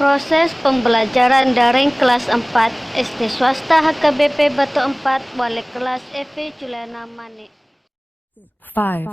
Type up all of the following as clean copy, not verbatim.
Proses pembelajaran daring kelas 4 SD swasta HKBP Batu 4 Wali kelas Evi Juliana Mani. 5,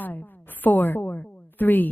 4, 3,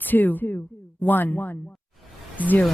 2, 1, 0.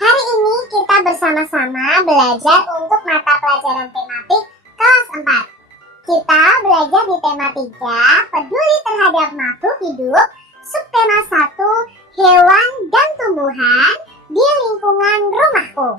Hari ini kita bersama-sama belajar untuk mata pelajaran tematik kelas 4. Kita belajar di tema 3, peduli terhadap makhluk hidup, subtema 1, hewan dan tumbuhan di lingkungan rumahku.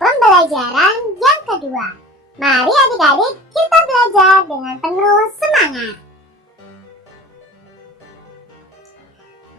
Pembelajaran yang kedua. Mari adik-adik kita belajar dengan penuh semangat.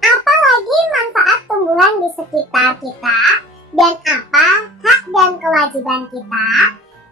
Apalagi manfaat tumbuhan di sekitar kita dan apa hak dan kewajiban kita?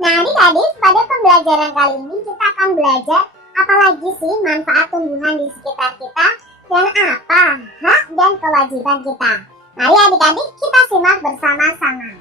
Nah adik-adik, pada pembelajaran kali ini kita akan belajar apalagi sih manfaat tumbuhan di sekitar kita dan apa hak dan kewajiban kita. Mari adik-adik kita simak bersama-sama.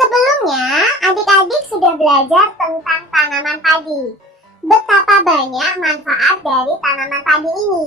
Sebelumnya adik-adik sudah belajar tentang tanaman padi. Betapa banyak manfaat dari tanaman padi ini.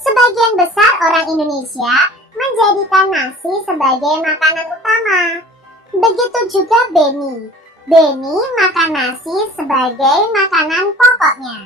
Sebagian besar orang Indonesia menjadikan nasi sebagai makanan utama. Begitu juga Beni. Beni makan nasi sebagai makanan pokoknya.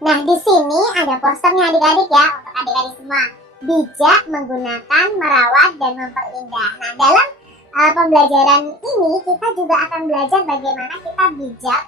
Nah, di sini ada posternya adik-adik ya, untuk adik-adik semua. Bijak menggunakan, merawat, dan memperindah. Nah, dalam pembelajaran ini kita juga akan belajar bagaimana kita bijak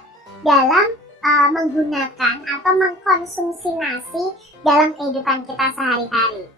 dalam menggunakan atau mengkonsumsi nasi dalam kehidupan kita sehari-hari.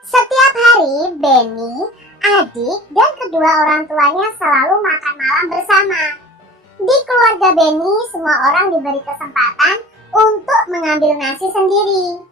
Setiap hari Beni, adik, dan kedua orang tuanya selalu makan malam bersama. Di keluarga Beni, semua orang diberi kesempatan untuk mengambil nasi sendiri.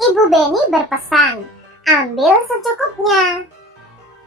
Ibu Beni berpesan, ambil secukupnya.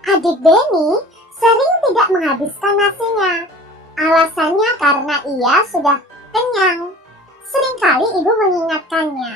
Adik Beni sering tidak menghabiskan nasinya. Alasannya karena ia sudah kenyang. Seringkali ibu mengingatkannya,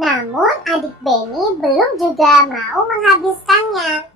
namun adik Beni belum juga mau menghabiskannya.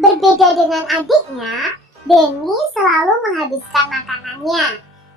Berbeda dengan adiknya, Beni selalu menghabiskan makanannya.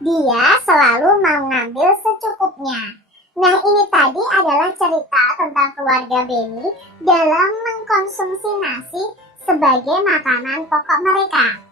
Dia selalu mau ngambil secukupnya. Nah, ini tadi adalah cerita tentang keluarga Beni dalam mengkonsumsi nasi sebagai makanan pokok mereka.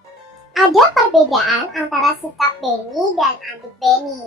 Ada perbedaan antara sikap Beni dan adik Beni.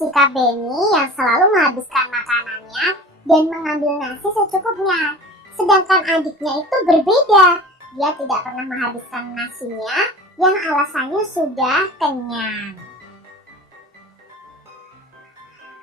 Sikap Beni yang selalu menghabiskan makanannya dan mengambil nasi secukupnya. Sedangkan adiknya itu berbeda. Dia tidak pernah menghabiskan nasinya yang alasannya sudah kenyang.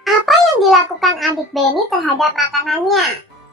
Apa yang dilakukan adik Beni terhadap makanannya?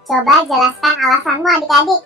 Coba jelaskan alasanmu adik-adik.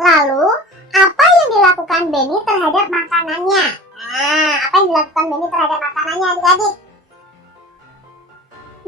Lalu, apa yang dilakukan Beni terhadap makanannya? Nah, apa yang dilakukan Beni terhadap makanannya adik-adik?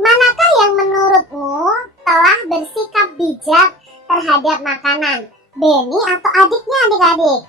Manakah yang menurutmu telah bersikap bijak terhadap makanan? Beni atau adiknya adik-adik?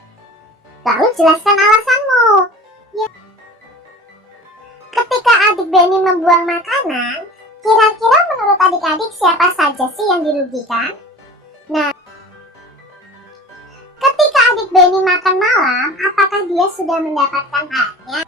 Lalu jelaskan alasanmu. Ya. Ketika adik Beni membuang makanan, kira-kira menurut adik-adik siapa saja sih yang dirugikan? Nah, ketika adik Beni makan malam, apakah dia sudah mendapatkan haknya?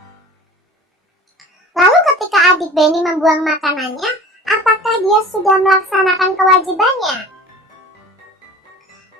Lalu ketika adik Beni membuang makanannya, apakah dia sudah melaksanakan kewajibannya?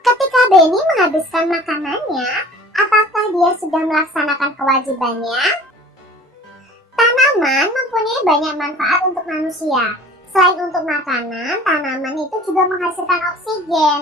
Ketika Beni menghabiskan makanannya, apakah dia sudah melaksanakan kewajibannya? Tanaman mempunyai banyak manfaat untuk manusia. Selain untuk makanan, tanaman itu juga menghasilkan oksigen.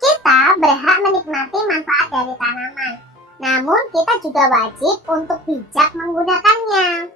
Kita berhak menikmati manfaat dari tanaman, namun kita juga wajib untuk bijak menggunakannya.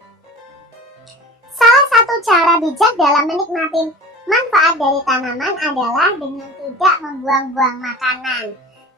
Salah satu cara bijak dalam menikmati manfaat dari tanaman adalah dengan tidak membuang-buang makanan.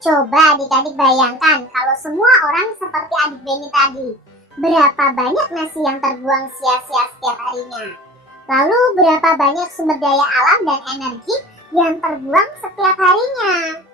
Coba adik-adik bayangkan kalau semua orang seperti adik Beni tadi. Berapa banyak nasi yang terbuang sia-sia setiap harinya? Lalu berapa banyak sumber daya alam dan energi yang terbuang setiap harinya?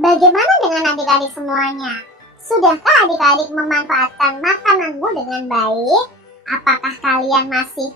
Bagaimana dengan adik-adik semuanya? Sudahkah adik-adik memanfaatkan makananmu dengan baik? Apakah kalian masih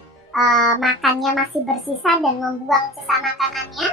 makannya masih bersisa dan membuang sisa makanannya,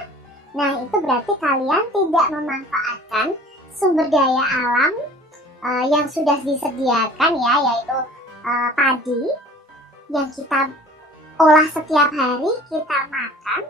nah itu berarti kalian tidak memanfaatkan sumber daya alam yang sudah disediakan ya, yaitu padi yang kita olah setiap hari, kita makan,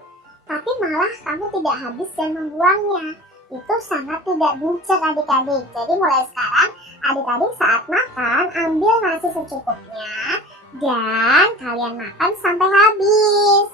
tapi malah kamu tidak habis dan membuangnya. Itu sangat tidak bijak adik-adik. Jadi mulai sekarang adik-adik saat makan ambil nasi secukupnya dan kalian makan sampai habis.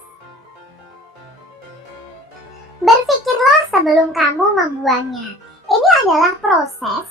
Berpikirlah sebelum kamu membuangnya. Ini adalah proses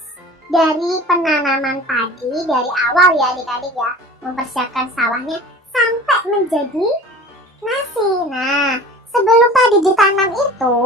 dari penanaman padi dari awal ya adik-adik ya, mempersiapkan sawahnya sampai menjadi nasi. Nah, sebelum padi ditanam itu,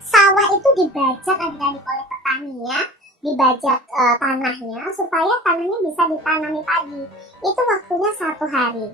sawah itu dibajak adik-adik oleh petani ya, dibajak tanahnya supaya tanahnya bisa ditanami padi. Itu waktunya 1 hari.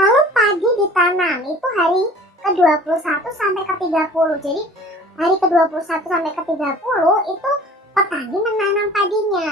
Lalu padi ditanam itu hari ke-21 sampai ke-30. Jadi hari ke-21 sampai ke-30 itu petani menanam padinya.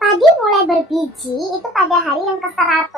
Padi mulai berbiji itu pada hari yang ke-100.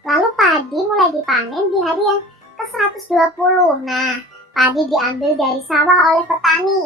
Lalu padi mulai dipanen di hari yang ke-120. Nah, padi diambil dari sawah oleh petani.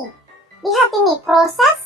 Lihat ini proses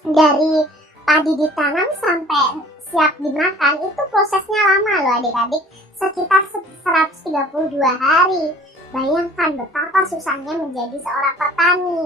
dari padi ditanam sampai siap dimakan itu prosesnya lama loh adik-adik, sekitar 132 hari. Bayangkan betapa susahnya menjadi seorang petani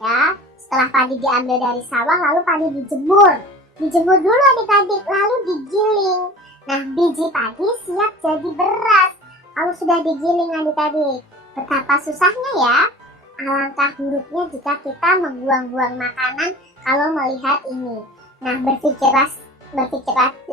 ya. Setelah padi diambil dari sawah lalu padi dijemur dulu adik-adik, lalu digiling. Nah, biji padi siap jadi beras kalau sudah digiling adik-adik. Betapa susahnya ya. Alangkah buruknya jika kita membuang-buang makanan kalau melihat ini. Nah, berpikirlah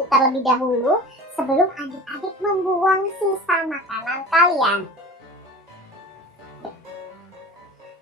terlebih dahulu sebelum adik-adik membuang sisa makanan kalian.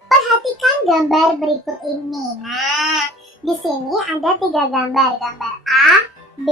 Perhatikan gambar berikut ini. Nah, di sini ada 3 gambar. Gambar A, B,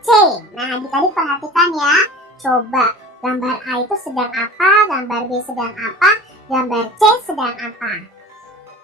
C. Nah, adik-adik perhatikan ya. Coba gambar A itu sedang apa, gambar B sedang apa, gambar C sedang apa.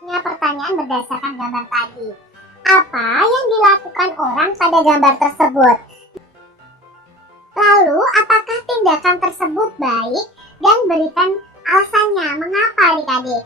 Nah, pertanyaan berdasarkan gambar tadi. Apa yang dilakukan orang pada gambar tersebut? Lalu, apakah tindakan tersebut baik? Dan berikan alasannya. Mengapa adik-adik?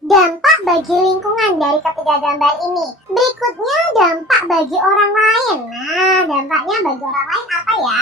Dampak bagi lingkungan dari ketiga gambar ini. Berikutnya dampak bagi orang lain. Nah, dampaknya bagi orang lain apa ya?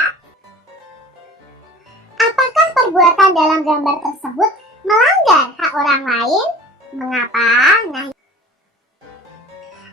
Apakah perbuatan dalam gambar tersebut melanggar hak orang lain? Mengapa? Nah,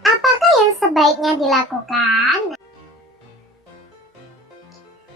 apakah yang sebaiknya dilakukan?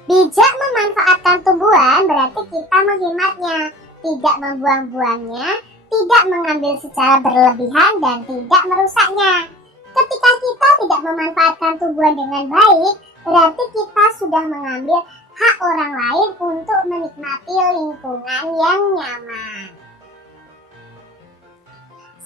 Bijak memanfaatkan tumbuhan berarti kita menghematnya, tidak membuang-buangnya, tidak mengambil secara berlebihan, dan tidak merusaknya. Ketika kita tidak memanfaatkan tumbuhan dengan baik, berarti kita sudah mengambil hak orang lain untuk menikmati lingkungan yang nyaman.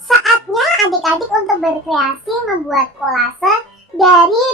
Saatnya adik-adik untuk berkreasi membuat kolase dari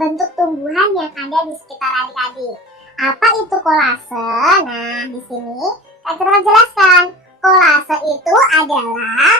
bentuk tumbuhan yang ada di sekitar adik-adik. Apa itu kolase? Nah, di sini kita jelaskan. Kolase itu adalah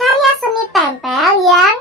karya seni tempel yang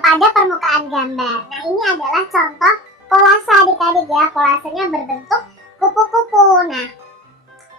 pada permukaan gambar. Nah, ini adalah contoh kolase adik-adik ya. Kolasenya berbentuk kupu-kupu. Nah,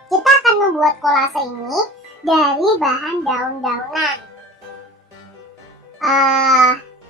kita akan membuat kolase ini dari bahan daun-daunan.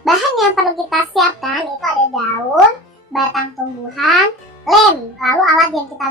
Bahan yang perlu kita siapkan itu ada daun, batang tumbuhan, lem. Lalu alat yang kita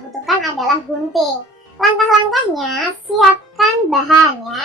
butuhkan adalah gunting. Langkah-langkahnya, siapkan bahannya.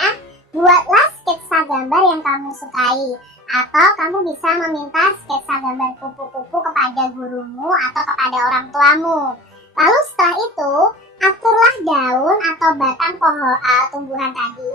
Buatlah sketsa gambar yang kamu sukai. Atau kamu bisa meminta sketsa gambar kupu-kupu kepada gurumu atau kepada orang tuamu. Lalu setelah itu, aturlah daun atau batang tumbuhan tadi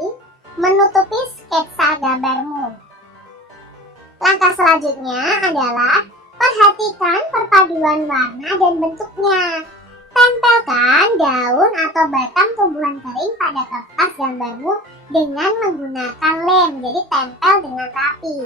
menutupi sketsa gambarmu. Langkah selanjutnya adalah perhatikan perpaduan warna dan bentuknya. Tempelkan daun atau batang tumbuhan kering pada kertas gambarmu dengan menggunakan lem. Jadi tempel dengan rapi.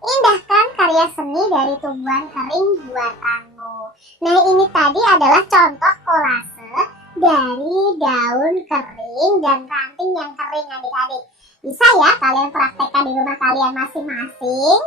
Indahkan karya seni dari tumbuhan kering buatanmu. Nah, ini tadi adalah contoh kolase dari daun kering dan ranting yang kering adik-adik. Bisa ya kalian praktekkan di rumah kalian masing-masing.